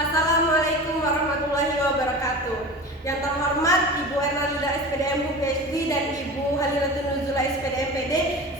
Assalamualaikum warahmatullahi wabarakatuh. Yang terhormat Ibu Ernalida SPDM PhD dan Ibu Halilatun Nuzula SPD MPD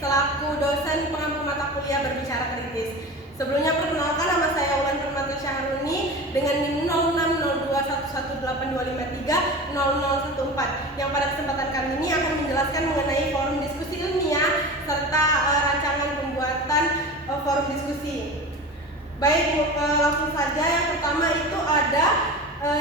selaku dosen pengampu mata kuliah berbicara kritis. Sebelumnya perkenalkan, nama saya Wulan Permata Syahruni dengan NIM 060211253014 yang pada kesempatan kali ini akan menjelaskan mengenai forum diskusi ilmiah serta rancangan pembuatan forum diskusi. Baik, langsung saja. Yang pertama itu ada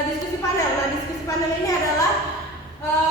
diskusi panel. Nah, diskusi panel ini adalah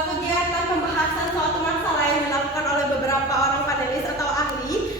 kegiatan pembahasan suatu masalah yang dilakukan oleh beberapa orang panelis atau ahli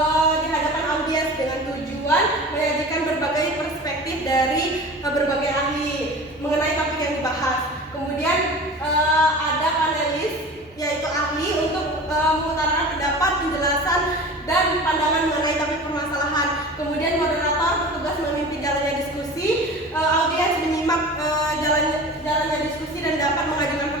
di hadapan audiens dengan tujuan menyajikan berbagai perspektif dari berbagai ahli mengenai topik yang dibahas. Kemudian ada panelis yaitu ahli untuk mengutarakan pendapat, penjelasan dan pandangan mengenai topik permasalahan. Kemudian moderator bertugas memimpin jalannya diskusi, audiens menyimak jalannya diskusi dan dapat mengajukan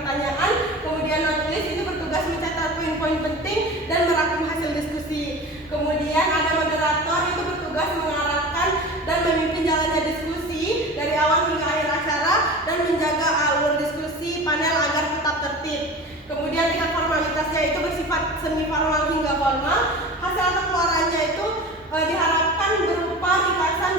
pertanyaan. Kemudian penulis itu bertugas mencatat poin-poin penting dan merangkum hasil diskusi. Kemudian ada moderator itu bertugas mengarahkan dan memimpin jalannya diskusi dari awal hingga akhir acara dan menjaga alur diskusi panel agar tetap tertib. Kemudian tingkat formalitasnya itu bersifat semi formal hingga formal. Hasil atau keluarannya itu diharapkan berupa ringkasan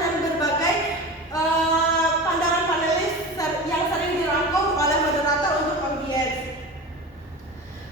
dan berbagai pandangan panelis yang sering dirangkum oleh moderator untuk audiens.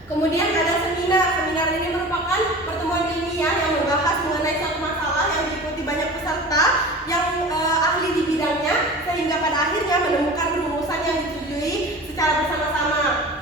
Kemudian ada seminar. Seminar ini merupakan pertemuan ilmiah yang membahas mengenai suatu masalah yang diikuti banyak peserta yang ahli di bidangnya sehingga pada akhirnya menemukan rumusan yang disetujui secara bersama-sama.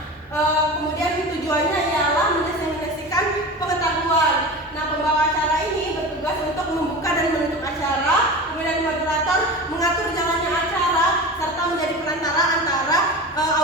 Kemudian tujuannya ialah mendiseminasikan pengetahuan. Nah, pembawa acara ini bertugas untuk membuka dan menutup acara. Kemudian moderator mengatur jalannya acara serta menjadi perantara antara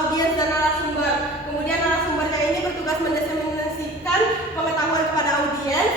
audiens dan narasumber. Kemudian narasumbernya ini bertugas mendiseminasikan pengetahuan kepada audiens.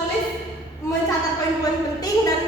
Tulis mencatat poin-poin penting dan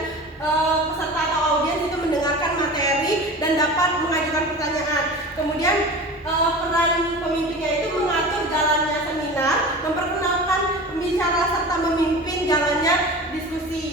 peserta atau audiens itu mendengarkan materi dan dapat mengajukan pertanyaan. Kemudian peran pemimpinnya itu mengatur jalannya seminar, memperkenalkan pembicara serta memimpin jalannya diskusi.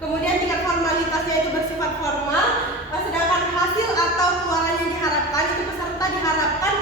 Kemudian tingkat formalitasnya itu bersifat formal, sedangkan hasil atau keluaran yang diharapkan itu peserta diharapkan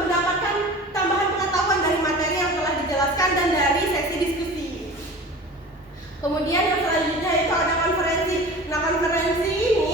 mendapatkan tambahan pengetahuan dari materi yang telah dijelaskan dan dari sesi diskusi. Kemudian yang selanjutnya itu ada konferensi. Nah, konferensi ini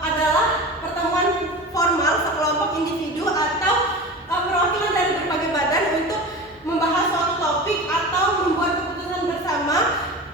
adalah pertemuan formal sekelompok individu atau perwakilan dari berbagai badan untuk membahas suatu topik atau membuat keputusan bersama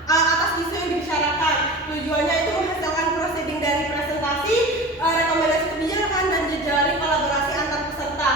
atas isu yang dibicarakan. Tujuannya itu menghasilkan proceeding dari presentasi, rekomendasi kebijakan dan jejaring kolaborasi antar peserta.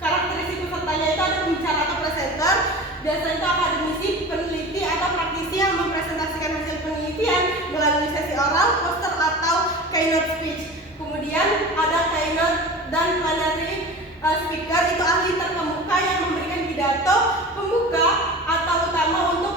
Karakteristik pesertanya itu ada pembicara atau presenter, biasanya itu akademisi, peneliti atau praktisi yang mempresentasikan hasil penelitian melalui sesi oral, poster atau keynote speech. Kemudian ada keynote dan plenary speaker, itu ahli terkemuka yang memberikan pidato pembuka atau utama untuk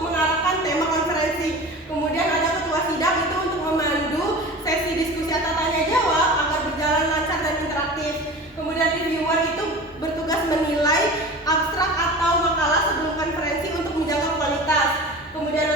mengarahkan tema konferensi. Kemudian ada ketua sidang itu untuk memandu sesi diskusi atau tanya jawab agar berjalan lancar dan interaktif. Kemudian reviewer itu bertugas menilai abstrak atau makalah sebelum konferensi untuk menjaga kualitas. Kemudian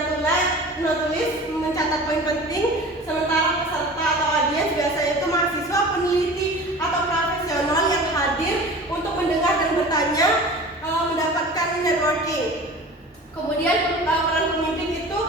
notulis mencatat poin penting, sementara peserta atau audiens biasanya itu mahasiswa, peneliti atau profesional yang hadir untuk mendengar dan bertanya, mendapatkan networking. Kemudian peran pemimpin itu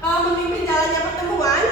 memimpin jalannya pertemuan,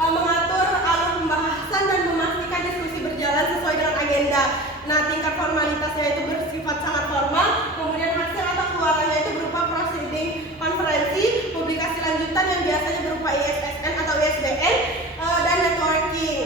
mengatur alur pembahasan dan memastikan diskusi berjalan sesuai dengan agenda. Nah, tingkat formalitasnya itu bersifat sangat formal. Kemudian hasil atau keluarannya itu berupa proceeding konferensi, publikasi lanjutan yang biasanya berupa ISSN atau ISBN, dan networking.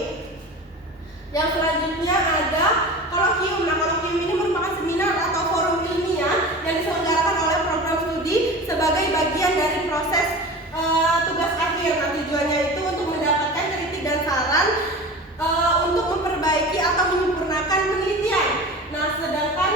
Yang selanjutnya ada kolokium. Nah, kolokium ini merupakan seminar atau forum ilmiah yang diselenggarakan oleh program studi sebagai bagian dari proses tugas akhir. Nah, tujuannya itu untuk mendapatkan kritik dan saran untuk memperbaiki atau menyempurnakan penelitian. Nah, sedangkan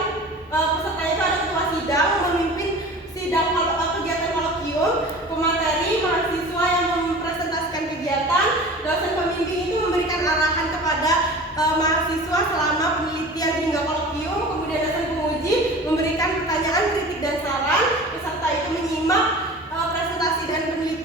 peserta itu ada ketua sidang memimpin sidang kegiatan kolokium, pemateri, mahasiswa yang mempresentasikan kegiatan, dosen pembimbing itu memberikan arahan kepada mahasiswa selama penelitian hingga kolokium, kemudian dosen penguji memberikan pertanyaan, kritik dan saran, peserta itu menyimak presentasi dan penelitian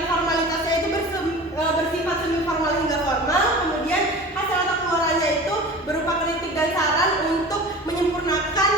tingkat formalitasnya itu bersifat semi formal hingga formal. Kemudian hasil atau keluarannya itu berupa kritik dan saran untuk menyempurnakan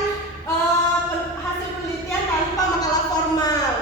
hasil penelitian tanpa makalah formal.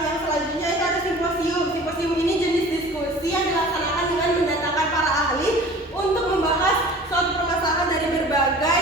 Yang selanjutnya itu ada simposium. Simposium ini jenis diskusi yang dilaksanakan dengan mendatangkan para ahli untuk membahas suatu permasalahan dari berbagai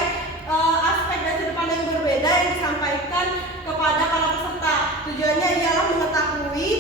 aspek dan sudut pandang yang berbeda yang disampaikan kepada para peserta. Tujuannya ialah mengetahui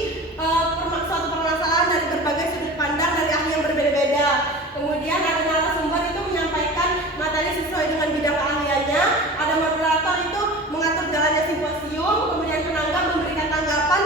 suatu permasalahan dari berbagai sudut pandang dari ahli yang berbeda-beda. Kemudian ada narasumber itu menyampaikan materi sesuai dengan bidang keahliannya. Ada moderator itu mengatur jalannya simposium. Kemudian penanggap memberikan tanggapan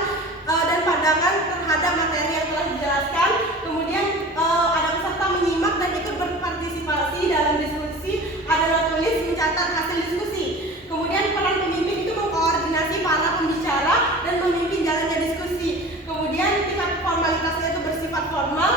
dan pandangan terhadap materi yang telah dijelaskan. Kemudian ada peserta menyimak dan ikut berpartisipasi dalam diskusi. Ada not tulis mencatat hasil diskusi. Kemudian peran pemimpin itu mengkoordinasi para pembicara dan memimpin jalannya diskusi. Kemudian tingkat formalitasnya itu bersifat formal.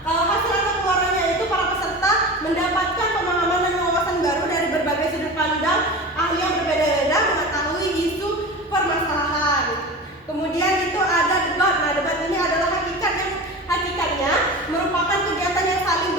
Hasil atau keluarannya itu para peserta mendapatkan pemahaman dan wawasan baru dari berbagai sudut pandang ahli yang berbeda-beda mengetahui isu permasalahan. Kemudian itu ada debat. Nah, debat ini adalah hakikatnya merupakan kegiatan yang saling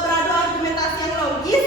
beradu argumentasi yang logis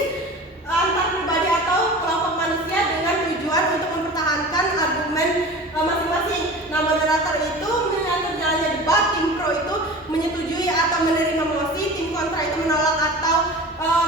antar pribadi atau kelompok manusia dengan tujuan untuk mempertahankan argumen masing-masing. Nah, moderator itu mengatur jalannya debat, tim pro itu menyetujui atau menerima mosi, tim kontra itu menolak atau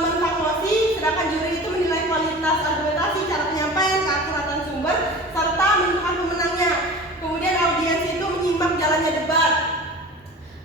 menentang mosi, sedangkan juri itu menilai kualitas argumentasi, cara penyampaian, keakuratan sumber, serta menentukan pemenangnya. Kemudian audiens itu menyimak jalannya debat.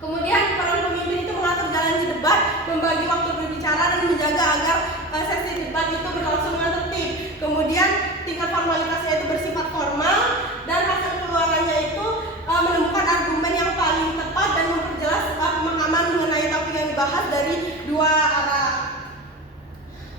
Kemudian peran pemimpin itu mengatur jalannya debat, membagi waktu berbicara dan menjaga agar sesi debat itu berlangsung dengan tertib. Kemudian tingkat formalitasnya itu bersifat formal dan hasil keluarannya itu menemukan argumen yang paling tepat dan memperjelas pemahaman mengenai topik yang dibahas dari dua arah.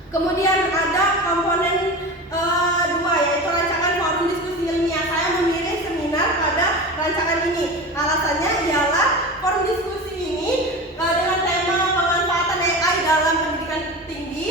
Kemudian ada komponen 2 yaitu rancangan forum diskusi ilmiah. Saya memilih seminar pada rancangan ini. Alasannya ialah forum diskusi ini dengan tema pemanfaatan AI dalam pendidikan tinggi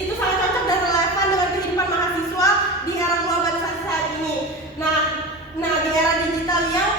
itu sangat cocok dan relevan dengan kehidupan mahasiswa di era globalisasi saat ini. Nah di era digital yang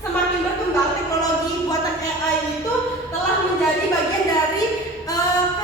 semakin berkembang, teknologi buatan AI itu telah menjadi bagian dari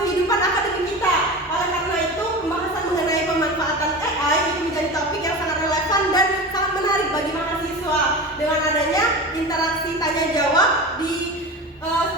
kehidupan akademik kita. Oleh karena itu, pembahasan mengenai pemanfaatan AI itu menjadi topik yang sangat relevan dan sangat menarik bagi mahasiswa. Dengan adanya interaksi tanya jawab di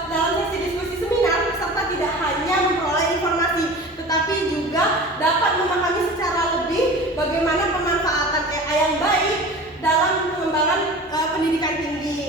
dalam sesi diskusi seminar, peserta tidak hanya memperoleh informasi, tetapi juga dapat memahami secara lebih bagaimana pemanfaatan AI yang baik dalam pengembangan pendidikan tinggi.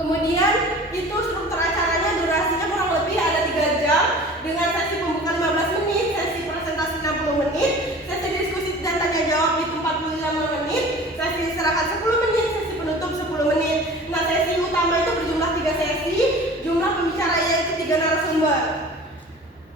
Kemudian itu struktur acaranya, durasinya kurang lebih ada 3 jam dengan sesi pembuka 15 menit, sesi presentasi 60 menit, sesi diskusi dan tanya jawab itu 45 menit, sesi istirahat 10 menit, sesi penutup 10 menit. Nah, sesi utama itu berjumlah 3 sesi, jumlah pembicaranya itu 3 narasumber.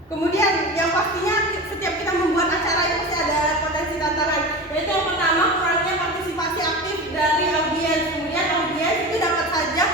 Kemudian yang pastinya setiap kita membuat acara itu pasti ada potensi tantangan. Yaitu yang pertama, kurangnya partisipasi aktif dari audiens. Kemudian audiens itu dapat saja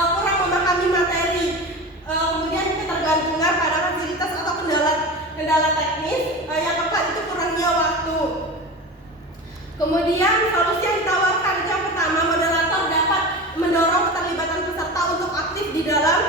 kurang memahami materi. Kemudian ketergantungan pada fasilitas atau kendala teknis. Yang keempat itu kurangnya waktu. Kemudian solusi yang ditawarkan itu yang pertama, moderator dapat mendorong keterlibatan peserta untuk aktif di dalam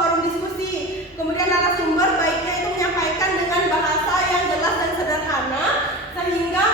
forum diskusi. Kemudian narasumber baiknya itu menyampaikan dengan bahasa yang jelas dan sederhana sehingga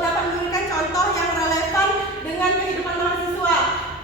dapat memberikan contoh yang relevan dengan kehidupan mahasiswa.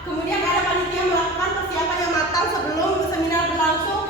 Kemudian ada panitia melakukan persiapan yang matang sebelum seminar berlangsung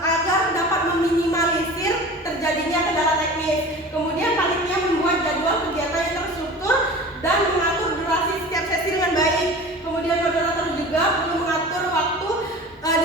agar dapat meminimalisir terjadinya kendala teknis. Kemudian panitia membuat jadwal kegiatan yang terstruktur dan mengatur durasi setiap sesi dengan baik. Kemudian moderator juga perlu mengatur waktu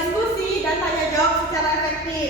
diskusi dan tanya jawab secara efektif.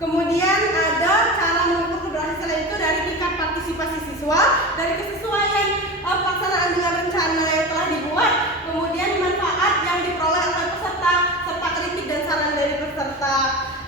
Kemudian ada cara mengukur keberhasilan itu dari tingkat partisipasi siswa, dari kesesuaian pelaksanaan dengan rencana yang telah dibuat, kemudian manfaat yang diperoleh oleh peserta, serta kritik dan saran dari peserta.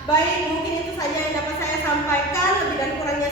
Baik, mungkin itu saja yang dapat saya sampaikan. Lebih dan kurangnya